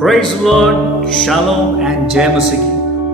Praise the Lord, Shalom and Jai Masih.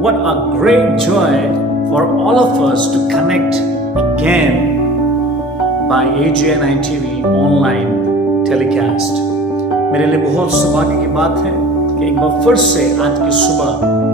What a great joy for all of us to connect again by AJN TV online telecast. मेरे लिए बहुत सौभाग्य की बात है कि एक बार फिर से आज की सुबह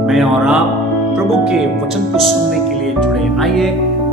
मैं और आप प्रभु के वचन को सुनने के लिए जुड़े। आइए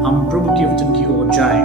हम प्रभु के वचन की ओर जाएं।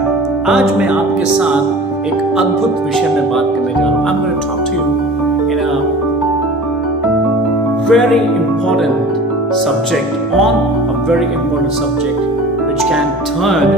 आज मैं आपके साथ एक अद्भुत विषय में बात करने जा रहा हूँ। I'm going to talk to you in a very important subject, on a very important subject which can turn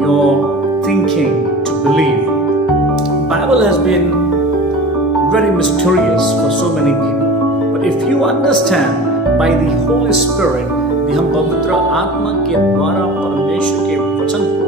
your thinking to believe. Bible has been very mysterious for so many people, but if you understand by the Holy Spirit, the हम पवित्र आत्मा के द्वारा परमेश्वर के वचन को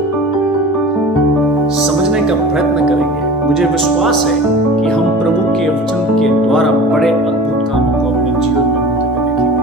समझने का प्रयत्न करेंगे, मुझे विश्वास है कि हम प्रभु के वचन के द्वारा बड़े अद्भुत कामों को अपने जीवन में होते हुए देखेंगे।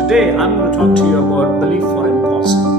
Today I'm going to talk to you about belief for impossible.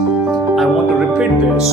I want to repeat this: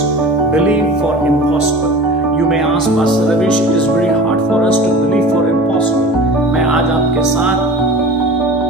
believe for impossible. You may ask, Pastor Ravish, it is very hard for us to believe for impossible. मैं आज आपके साथ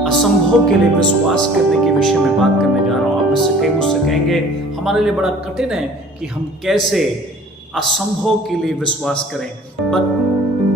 असंभव के लिए विश्वास करने के विषय में बात करने जा रहा हूँ। आप इससे कई मुझसे कहेंगे हमारे लिए बड़ा कठिन है कि हम कैसे असंभव के लिए विश्वास करें, पर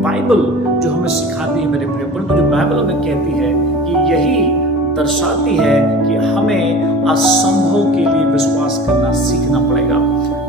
बाइबल जो हमें सिखाती है मेरे प्रिय, परंतु जो बाइबल हमें कहती है कि यही दर्शाती है कि हमें असंभव के लिए विश्वास करना सीखना पड़ेगा।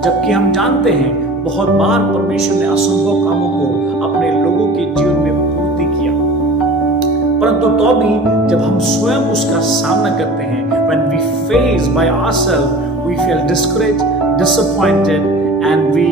जबकि हम जानते हैं बहुत बार परमेश्वर ने असंभव कामों को अपने लोगों के जीवन में पूर्ति किया, परंतु तो भी जब हम स्वयं उसका सामना करते हैं, when we face by ourselves, we feel discouraged, disappointed and we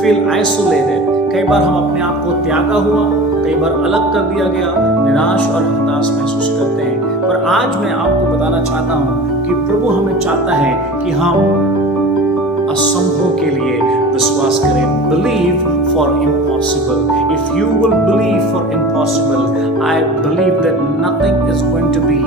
feel isolated. कई बार हम अपने आप को त्यागा हुआ, कई बार अलग कर दिया गया, निराश और हताश महसूस करते हैं। पर आज मैं आपको बताना चाहता हूँ कि प्रभु हमें चाहता है कि हम असंभव के लिए विश्वास करें। Believe for impossible. If you will believe for impossible, I believe that nothing is going to be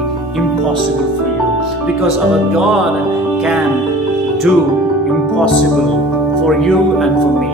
impossible for you, because our God can do impossible for you and for me.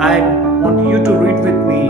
I want you to read with me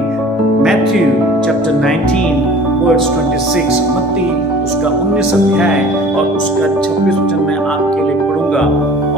Matthew chapter 19 verse 26. मत्ती उसका 19 अध्याय और उसका 26 वचन मैं आपके लिए पढ़ूंगा,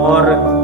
और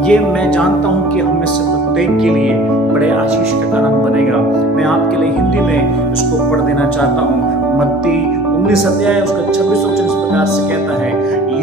ये मैं जानता हूँ कि हम में से प्रत्येक के लिए बड़े आशीष का कारण बनेगा। मैं आपके लिए हिंदी में इसको पढ़ देना चाहता हूँ। मत्ती 19 अध्याय उसका 26 वचन इस प्रकार से कहता है,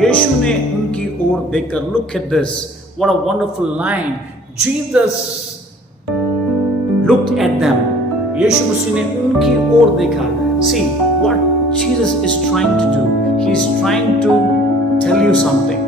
यीशु ने उनकी ओर देखकर, look at this, what a wonderful line. Jesus looked at them. यीशु मसीह ने उनकी ओर देखा। See what Jesus is trying to do. He is trying to tell you something.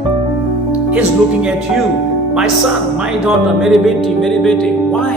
He is looking at you, my son, my daughter, मेरे बेटी, मेरे बेटे. Why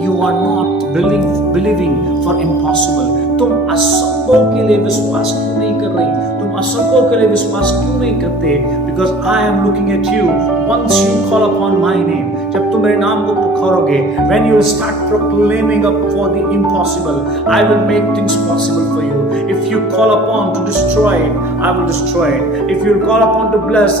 you are not believing for impossible? तुम असंभव के लिए विश्वास क्यों नहीं कर रही? तुम असंभव के लिए विश्वास क्यों नहीं करते? Because I am looking at you. Once you call upon my name, जब तुम मेरे नाम को पुकारोगे, when you will start proclaiming up for the impossible, I will make things possible for you. If you call upon to destroy it, I will destroy it. If you call upon to bless,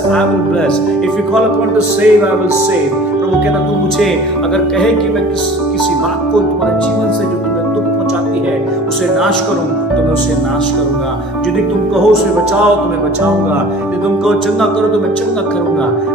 I will bless. If you call upon to save, I will save. प्रभु कहता, तू मुझे अगर कहे कि मैं किसी बात को तुम्हारे जीवन से जो तुम्हें दुख पहुंचाती है उसे नाश करूं, तो मैं उसे नाश करूंगा। यदि तुम कहो उसे बचाओ तो मैं बचाऊंगा, यदि तुम कहो चंगा करो तो मैं चंगा करूंगा।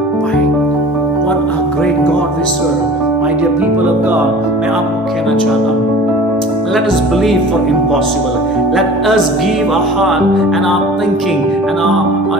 What a great God we serve, my dear people of God. मैं आपको कहना चाहता हूँ, let us believe for impossible. Let us give our heart and our thinking and our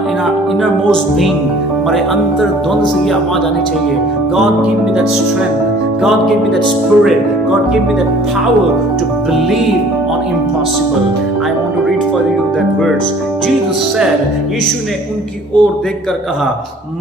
innermost being. हमारे अंतर द्वंद से ये आवाज आनी चाहिए, God give me that strength, God give me that spirit, God give me that power to believe on impossible. I want to read for you that verse. Jesus said, यीशु ने उनकी ओर देखकर कहा,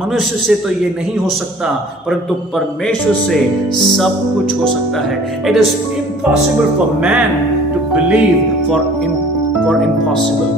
मनुष्य से तो ये नहीं हो सकता, परंतु परमेश्वर से सब कुछ हो सकता है। It is impossible for man to believe for impossible.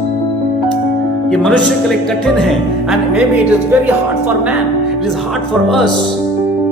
ये मनुष्य के लिए कठिन है, and maybe it is very hard for man, it is hard for us,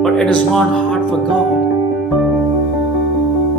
but it is not hard for God.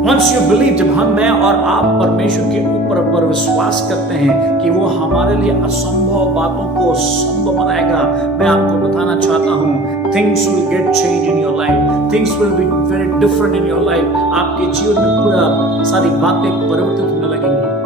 Once you believe, जब मैं और आप परमेश्वर के ऊपर पर विश्वास करते हैं कि वो हमारे लिए असंभव बातों को संभव बनाएगा, मैं आपको बताना चाहता हूँ, things will get changed in your life, things will be very different in your life. आपके जीवन में पूरा सारी बातें परिवर्तित होने लगेंगी।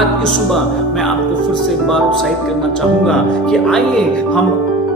आज की सुबह मैं आपको फिर से एक बार उत्साहित करना चाहूंगा कि आइए हम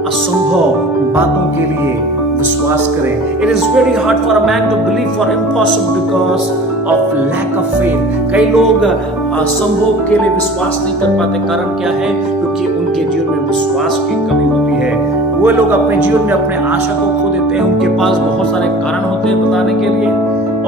असंभव बातों के लिए विश्वास करें। It is very hard for a man to believe for impossible because of lack of faith. कई लोग असंभव के लिए विश्वास नहीं कर पाते। कारण क्या है? क्योंकि उनके जीवन में विश्वास की कमी होती है। वो लोग अपने जीवन में अपने आशा को खो देते हैं। उनके पास बहुत सारे कारण होते हैं बताने के लिए,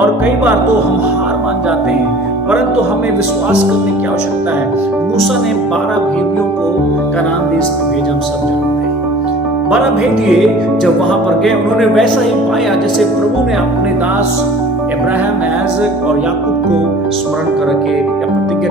और कई बार तो हम हार मान जाते हैं। परंतु हमें विश्वास करने की आवश्यकता है। मूसा ने 12 भेदियों को कनान देश में भेजा, हम सब जानते हैं। 12 भेदिए जब वहां पर गए, उन्होंने वैसा ही पाया जैसे प्रभु ने अपने दास अब्राहम, ऐजक और याकूब को स्मरण करके या प्रतिज्ञा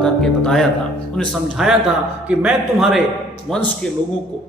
करके बताया था। उन्हें समझाया था कि मैं तुम्हारे वंश के लोगों को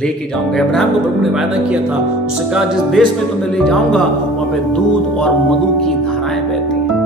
लेके जाऊंगा। अब्राहम को प्रभु ने वायदा किया था, उससे कहा जिस देश में तुम्हें ले जाऊंगा वहां पे दूध और मधु की धाराएं बहती हैं।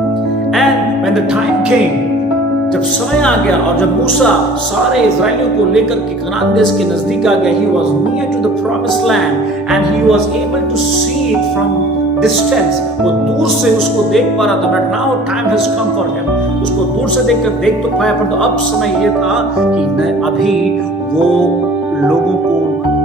And when the time came, जब समय आ गया और जब मूसा सारे इजराइलियों को लेकर के कनान देश के नजदीक आ गया, he was near to the promised land and he was able to see it from distance। वो दूर से उसको देख पा रहा था। But now time has come for him। उसको दूर से देख तो पाया, पर तो अब समय ये था कि अभी वो लोगों को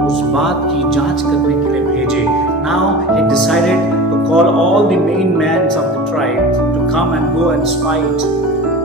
उस बात की जांच करने के लिए भेजे। Now he decided to call all the main men of the tribe to come and go and spy it।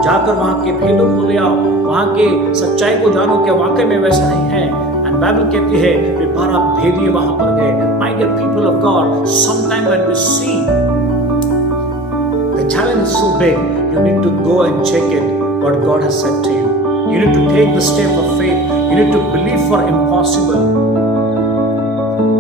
जाकर वहां के भेदों को ले आओ, वहां के सच्चाई को जानो कि वाकई में वैसा नहीं है। एंड बाइबल कहती है वे 12 भेदिए वहां पर गए। My dear people of God, sometime when we see the challenge is so big, you need to go and check it what God has said to you. You need to take the step of faith. You need to believe for impossible.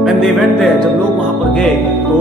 When they went there, जब लोग वहां पर गए तो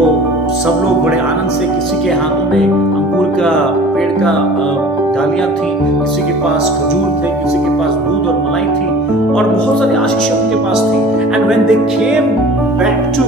सब लोग बड़े आनंद से, किसी के हाथों में अंगूर का पेड़ का डालियां थी, किसी के पास खजूर थे, किसी के पास दूध और मलाई थी, और बहुत सारी आशीषें उनके पास थी। And when they came back to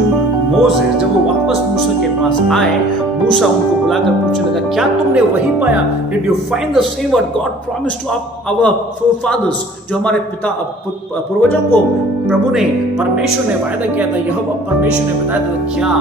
Moses, जब वो वापस मूसा के पास आए, मूसा उनको बुलाकर पूछने लगा, क्या तुमने वही पाया? Did you find the same what God promised to our forefathers? जो हमारे पिता पूर्वजों को प्रभु ने, परमेश्वर ने वायदा किया था, यहोवा परमेश्वर ने बताया था, क्या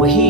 वही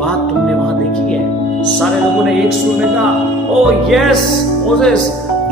बात तुमने वहां देखी है? सारे लोगों ने एक सुर में कहा, ओह यस मोसेस,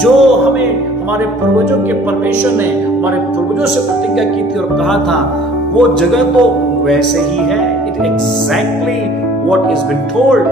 जो हमें हमारे पूर्वजों के परमेश्वर ने हमारे पूर्वजों से प्रतिज्ञा की थी और कहा था, वो जगह तो वैसे ही है। It exactly what is been told.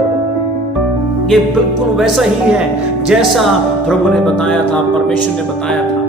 ये बिल्कुल वैसा ही है जैसा प्रभु ने बताया था, परमेश्वर ने बताया था।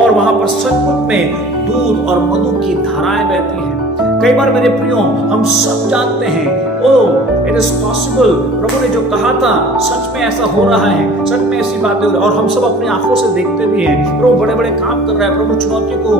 और वहां पर सचमुच में दूध और मधु की धाराएं बहती हैं। कई बार मेरे प्रियो, हम सब जानते हैं, ओह इट इज पॉसिबल, प्रभु ने जो कहा था सच में ऐसा हो रहा है, सच में ऐसी बातें हो रही है, और हम सब अपनी आंखों से देखते भी हैं। प्रभु बड़े बड़े काम कर रहा है, प्रभु चुनौती को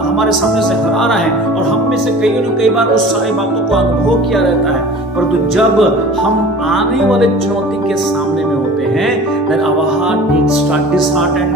हमारे सामने से हरा रहा है, और हम में से कई बार उस सारी बातों को अनुभव किया रहता है। परंतु जब हम आने वाले चुनौती के सामने में होते हैं, then our heart gets start disheartened,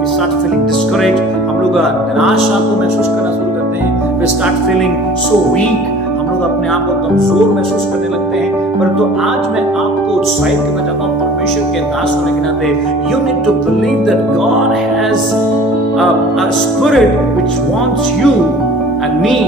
we start feeling discouraged। हम लोग निराशा को महसूस करना शुरू करते हैं। We start feeling so weak। हम लोग अपने आप को कमजोर महसूस करने लगते हैं। परंतु आज मैं आपको उत्साहित करना चाहता हूँ, परमेश्वर के दास होने के नाते, you need to believe that God has a spirit which wants you and me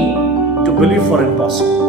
to believe for impossible।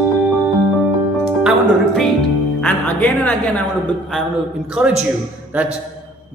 I want to repeat and again I want to encourage you that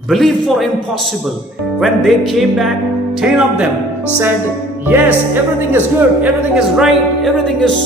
believe for impossible. When they came back, 10 of them said, yes, everything is good, everything is right, everything is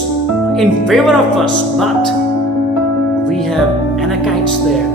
in favor of us, but we have Anakites there।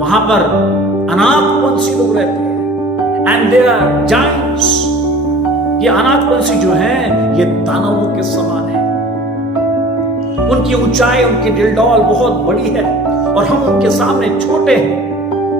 वहां पर अनाथवंशी लोग रहते हैं, and they are giants। ये अनाथवंशी जो हैं, ये दानवों के समान है। उनकी ऊंचाई, उनकी डिलडौल बहुत बड़ी है, और हम उनके सामने छोटे हैं।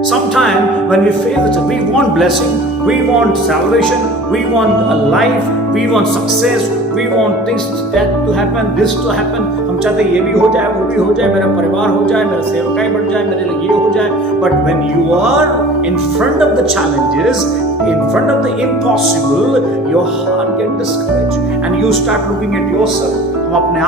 Sometimes when we face it, we want blessing, we want salvation, we want a life, we want success, we want things that to happen, this to happen। हम चाहते ये भी हो जाए, वो भी हो जाए, मेरा परिवार हो जाए, मेरा सेवकाई बढ़ जाए, मेरे लिए ये हो जाए। But when you are in front of the challenges, in front of the impossible, your heart gets discouraged and you start looking at yourself। हम अपने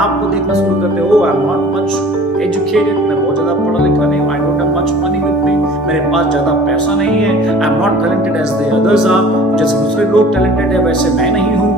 आप को देखना शुरू करते हैं, oh I'm not much educated, मैं बहुत ज्यादा पढ़ा लिखा नहीं हूँ, I don't have much money with me, मेरे पास ज्यादा पैसा नहीं है, I'm not talented as the others are, जैसे दूसरे लोग talented है वैसे मैं नहीं हूँ।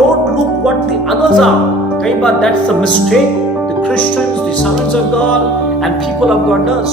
Don't look what the others are। कई बार that's the mistake the Christians, the sons of God and people of God does।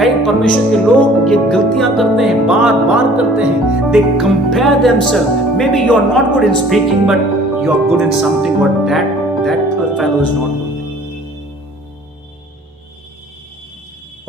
कई परमेश्वर के लोग ये गलतियां करते हैं, बार बार करते हैं। They compare themselves, may B you are not good in speaking but you are good in something but that fellow is not good.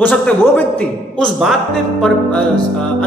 हो सकता है वो व्यक्ति उस बात में पर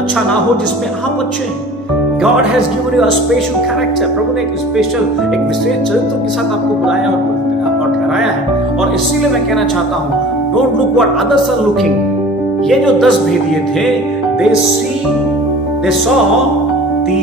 अच्छा ना हो जिसमें आप अच्छे हैं। God has given you a special character. प्रभु ने एक स्पेशल, एक विशेष चरित्र के साथ आपको बुलाया और ठहराया है। और इसीलिए मैं कहना चाहता हूं, don't look what others are looking. ये जो 10 भेदिए थे, they saw the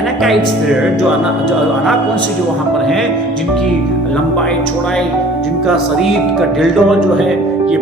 Anakites there, जो अनाकवंशी जो वहां पर हैं, जिनकी लंबाई चौड़ाई, जिनका शरीर का डिल्डोल जो है ये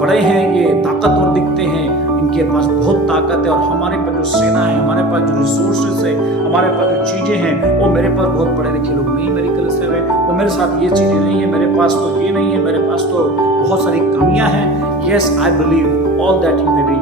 बड़े हैं, ये ताकतवर दिखते हैं, इनके पास बहुत ताकत है। और हमारे पास जो सेना है, हमारे पास जो रिसोर्सेज है, हमारे पास जो चीजें हैं, वो मेरे पास बहुत पढ़े लिखे लोग नहीं, मेरी कलीसिया में वो मेरे साथ ये चीजें नहीं है, मेरे पास तो ये नहीं है, मेरे पास तो बहुत सारी कमियां हैं। Yes, I believe all that you may be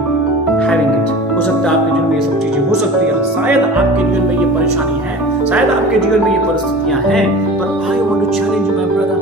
having it. हो सकता है आपके जीवन में ये सब चीजें हो सकती है, शायद आपके जीवन में ये परेशानी है, शायद आपके जीवन में ये परिस्थितियां हैं, पर I want to challenge you my brother,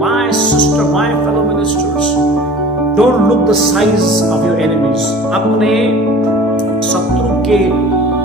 my sister, my fellow ministers, Don't look the size of your enemies. अपने शत्रु के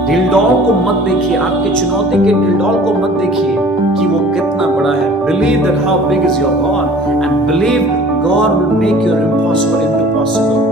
दिलडौल को मत देखिए, आपके चुनौती के दिलडौल को मत देखिए कि वो कितना बड़ा है। Believe that how big is your God and believe God will make your impossible into possible.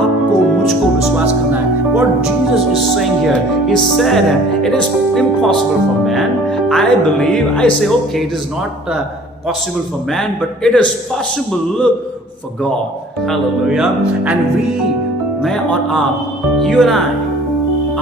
आपको मुझको विश्वास करना है। What Jesus is saying here, He said it is impossible for man. I believe, I say okay, it is not possible for man, but it is possible for God. Hallelujah. And मैं और आप, you and I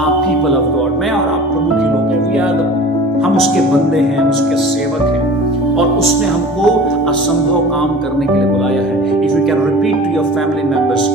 are people of God. मैं और आप प्रभु के लोग हैं। हम उसके बंदे हैं, हम उसके सेवक हैं, और उसने हमको असंभव काम करने के लिए बुलाया है। If you can repeat to your family members,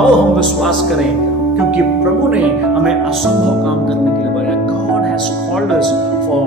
आओ हम विश्वास करें, क्योंकि प्रभु ने हमें असंभव काम करने के लिए बुलाया। God has called us for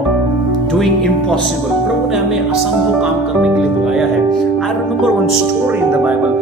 doing impossible. प्रभु ने हमें असंभव काम करने के लिए बुलाया है। I remember one story in the Bible,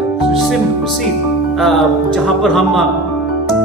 जहाँ पर हम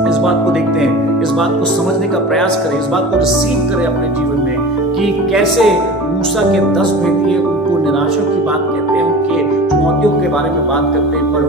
इस बात को देखते हैं, इस बात को समझने का प्रयास करें, इस बात को रिसीव करें अपने जीवन में कि कैसे मूसा के 10 भेदिए उनको निराशा की बात कहते हैं, उनके चुनौतियों के बारे में बात करते हैं, पर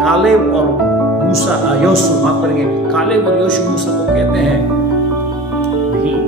कालेब और मूसा योशू माफ करेंगे, कालेब और योशू मूसा को कहते हैं नहीं,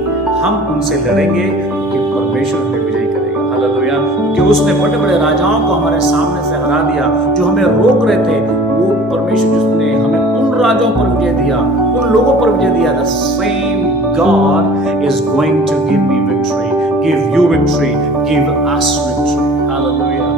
हम उनसे लड़ेंगे कि परमेश्वर हमें विजय करेगा। हालेलुया। कि उसने बड़े बड़े राजाओं को हमारे सामने से हरा दिया, जो हमें रोक रहे थे, वो परमेश्वर जिसने हमें उन राजाओं पर विजय दिया, उन लोगों पर विजय दिया। The same God is going to give me victory, give you victory, give us victory. Hallelujah.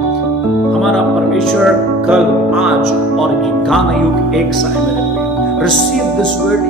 हमारा परमेश्वर कल, आज और गाना युग एक सा है मेरे प्रिय। Receive this word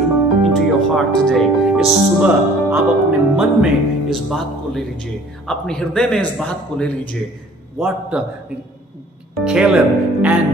into your heart today. इस सुबह आप अपने मन में इस बात को ले लीजिए, अपने हृदय में इस बात को ले लीजिए। What Caleb and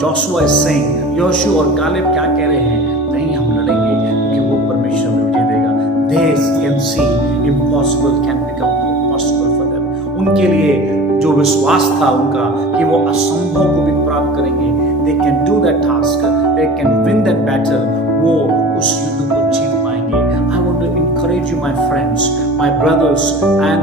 Joshua is saying, Yhoshu और कालेब क्या कह रहे हैं? नहीं, हम लड़ेंगे क्योंकि वो परमेश्वर में विजय देगा। They can see impossible can become possible for them. उनके लिए जो विश्वास था उनका कि वो असंभव को भी प्राप्त करेंगे, they can do that task, they can win that battle, वो उस युद्ध को जीत पाएंगे। I want to encourage you, my friends, my brothers and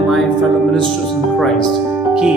my fellow ministers in Christ, कि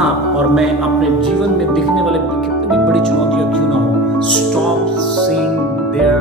आप और मैं अपने जीवन में दिखने वाले कितनी भी बड़ी चुनौतियां क्यों ना हो, stop seeing their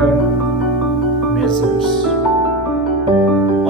measures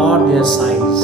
or their size.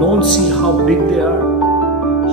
Don't see how big they are,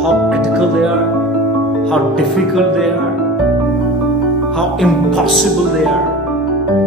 how critical they are, how difficult they are, how impossible they are.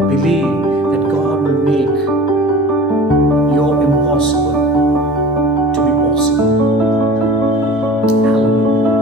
Believe that God will make your impossible to be possible. Hallelujah.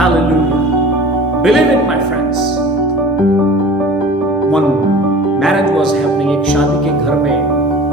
Hallelujah. Believe it, my friends. One marriage was happening. एक शादी के घर में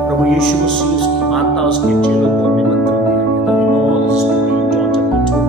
प्रभु यीशु मसीह, उसकी माता, उसके चेलों को निमंत्रण दिया गया। We know all the story in John chapter 2.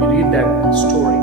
We read that story,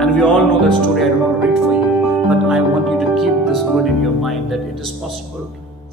and we all know that story. I don't want to read for you, but I want you to keep this word in your mind that it is possible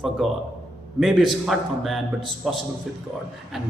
for God. Maybe it's hard for man, but it's possible with God, and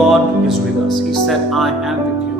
God is with us. He said, "I am with you,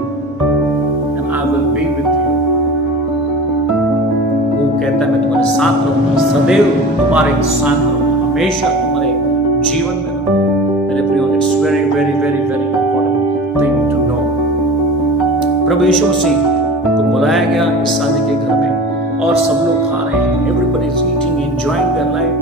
and I will be with you." वो कहता है, मैं तुम्हारे साथ रहूंगा, सदैव तुम्हारे साथ रहूंगा, हमेशा तुम्हारे जीवन में रहूंगा। मेरे प्रियो, it's very very very very important thing to know. प्रभु यीशु मसीह को बुलाया गया इस शादी के घर में और सब लोग खा रहे हैं, everybody is eating, enjoying their life,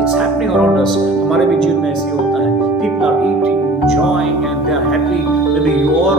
it's happening around us. हमारे भी जीवन में ऐसे होता है, people are eating, enjoying and they are happy, may be you are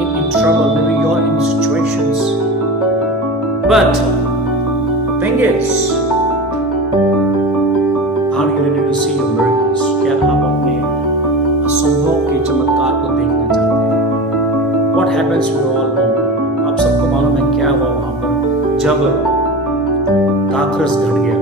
in trouble, maybe you are in situations, but thing is, are you ready to see your miracles? क्या आप अपने असंभव के चमत्कार को देखना चाहते हैं? What happens we all know? आप सबको मालूम है क्या हुआ वहां पर जब दाखरस घट गया।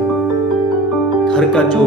घर का जो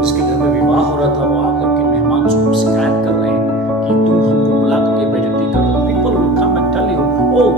जिसके घर में विवाह हो रहा था वो आकर के मेहमान उसको शिकायत कर रहे हैं कि तू हमको बुला करके बेइज्जती कर रहा है। People will come and tell you, oh,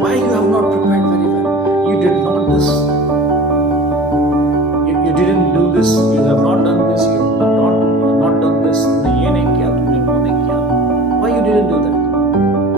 why you have not prepared very well? You did not this. You didn't do this. You have not done this. You have not done this. तुमने ये नहीं किया, तुमने वो नहीं किया। Why you didn't do that?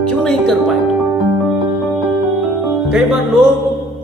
क्यों नहीं कर पाए तुम? कई बार लोग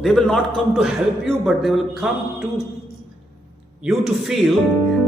they will not come to help you, but they will come to you to feel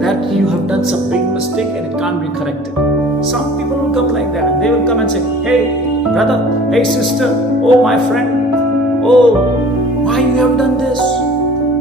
that you have done some big mistake and it can't be corrected. Some people will come like that and they will come and say, hey brother, hey sister, oh my friend, oh why you have done this?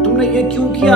तुमने ये क्यों किया?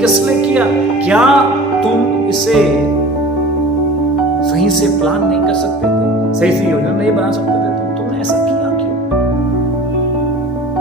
किस लिए किया? क्या तुम इसे सही से प्लान नहीं कर सकते थे? सही से योजना नहीं बना सकते थे? तुमने ऐसा किया क्यों?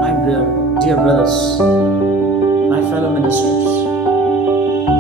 My dear brothers, my fellow ministers,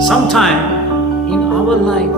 sometime in our life,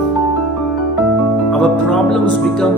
our problems become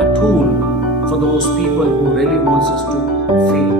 a tool for those people who really wants us to fail.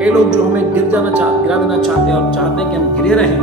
कई लोग जो हमें गिरा देना चाहते हैं और चाहते हैं कि हम गिरे रहें,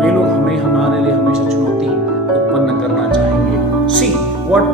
वे लोग हमें हमारे लिए हमेशा चुनौती उत्पन्न करना चाहेंगे. See what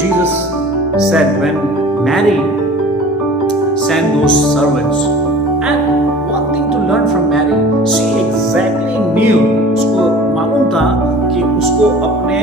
Jesus said when Mary sent those servants. And one thing to learn from Mary, she exactly knew, उसको मालूम था कि उसको अपने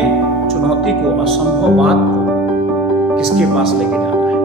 चुनौती को, असंभव बात को किसके पास लेके जाना है.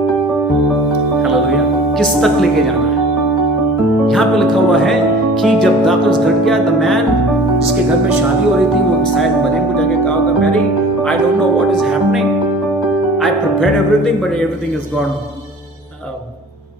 हालेलुया. किस तक लेके जाना है. यहाँ पे लिखा हुआ है कि जब दाखरस घट गया, द मैन जिसके घर में शादी हो रही थी, वो शायद मरियम को जाके कहा होगा, Mary, I don't know what is happening, I prepared everything but everything is gone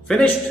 finished,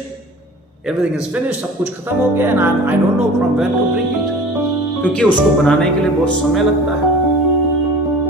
everything is finished, सब कुछ खत्म हो गया, and I don't know from where to bring it, क्योंकि उसको बनाने के लिए बहुत समय लगता है.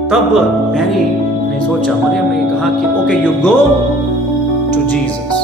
तब मैरी ने सोचा, मरियम ने कहा कि okay, you go to Jesus,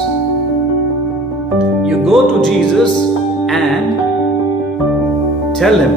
you go to Jesus and tell him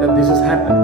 that this has happened.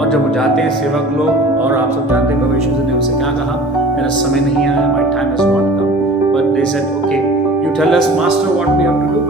और जब वो जाते हैं सेवक लोग, और आप सब जानते हैं भविष्य ने उनसे क्या कहा, मेरा समय नहीं आया, my time has not come. But they said, okay, you tell us, master, what we have to do.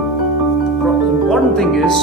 The important thing is,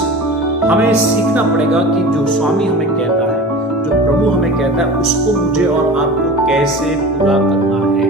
हमें सीखना पड़ेगा कि जो स्वामी हमें कहता है, जो प्रभु हमें कहता है, उसको मुझे और आपको कैसे पूरा करना है.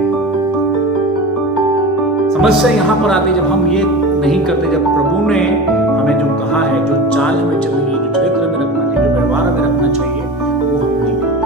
समस्या यहाँ पर आती है जब हम ये नहीं करते, जब प्रभु ने हमें जो कहा है, जो चाल हमें चलनी है, जो चरित्र में रखना चाहिए, जो व्यवहार में रखना चाहिए, वो हम नहीं करते.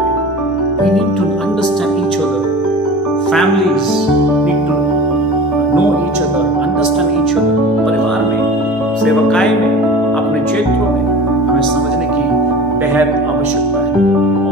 We need to understand each other. Families need to know each other, understand each other. परिवार में, सेवकाई में, अपने क्षेत्रों में हमें समझने की बेहद आवश्यकता है.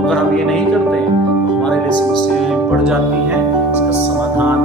अगर हम ये नहीं करते तो हमारे लिए समस्याएं बढ़ जाती हैं, इसका समाधान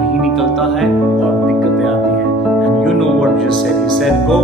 नहीं निकलता है और दिक्कतें आती हैं. And you know what Jesus said. He said, go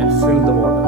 and fill the water.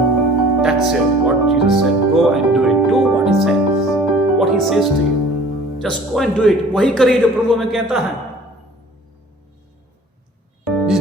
That's it. What Jesus said. Go and do it. Do what He says. What He says to you. Just go and do it. वही करिए जो प्रभु हमें कहता है,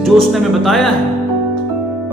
जो उसने हमें बताया है.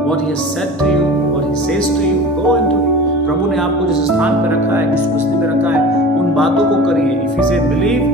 What He has said to you, what He says to you, go and do it. प्रभु ने आपको जिस स्थान पर रखा है, जिस कुश्ती में रखा है, उन बातों को करिए. If He said, believe,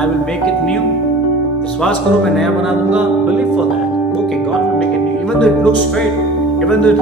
I will make it new. विश्वास करो, मैं नया बना दूंगा. Believe for that. Okay, God will make it new. Even though it looks straight, even though it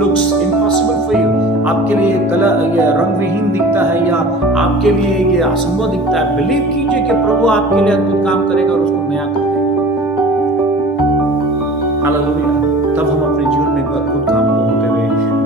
looks impossible for you, आपके लिए कलर या रंग विहीन दिखता है, या आपके लिए ये असंभव दिखता है, बिलीव कीजिए कि प्रभु आपके लिए अद्भुत काम करेगा और उसको नया कर देगा. हालेलुया. तब हम अपने जीवन में अद्भुत काम को होते हुए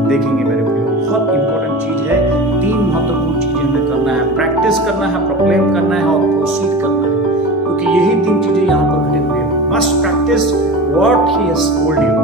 देखेंगे. मेरे प्रियो, बहुत इंपॉर्टेंट चीज है. 3 महत्वपूर्ण चीजें हमें करना है. प्रैक्टिस करना है, प्रोक्लेम करना है और प्रोसीड करना है, क्योंकि यही 3 चीजें यहाँ पर घटी हुई है. Must practice what He has told you.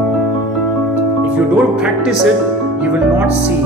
If you don't practice it, you will not see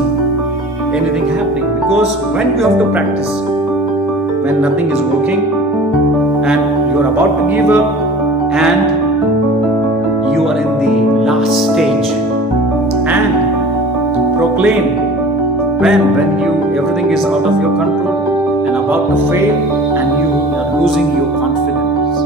anything happening, because when you have to practice, when nothing is working, about to give up and you are in the last stage, and proclaim when you everything is out of your control and about to fail and you are losing your confidence.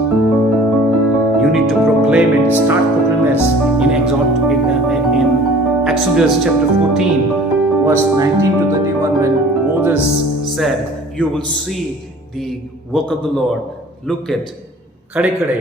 You need to proclaim it. Start proclaiming this in Exodus chapter 14, verse 19 to 31, when Moses said, "You will see the work of the Lord." Look at खड़े खड़े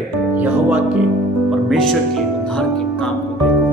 यहोवा के परमेश्वर के उद्धार के काम को देखो.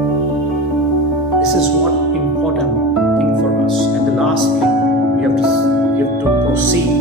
This is what important thing for us. And the last thing, we have to proceed.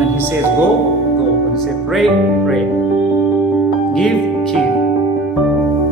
When he says go, go. When he says pray, pray. Give.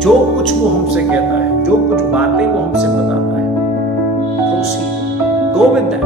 जो कुछ वो हमसे कहता है, जो कुछ बातें वो हमसे बताता है, proceed. Go with that.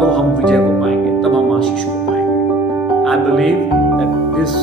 तो हम विजय को पाएंगे, तब हम आशीष को पाएंगे. I believe that this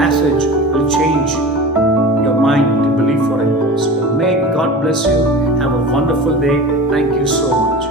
message will change your mind to believe for impossible. May God bless you. Have a wonderful day. Thank you so much.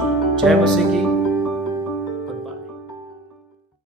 Jai Masihi ki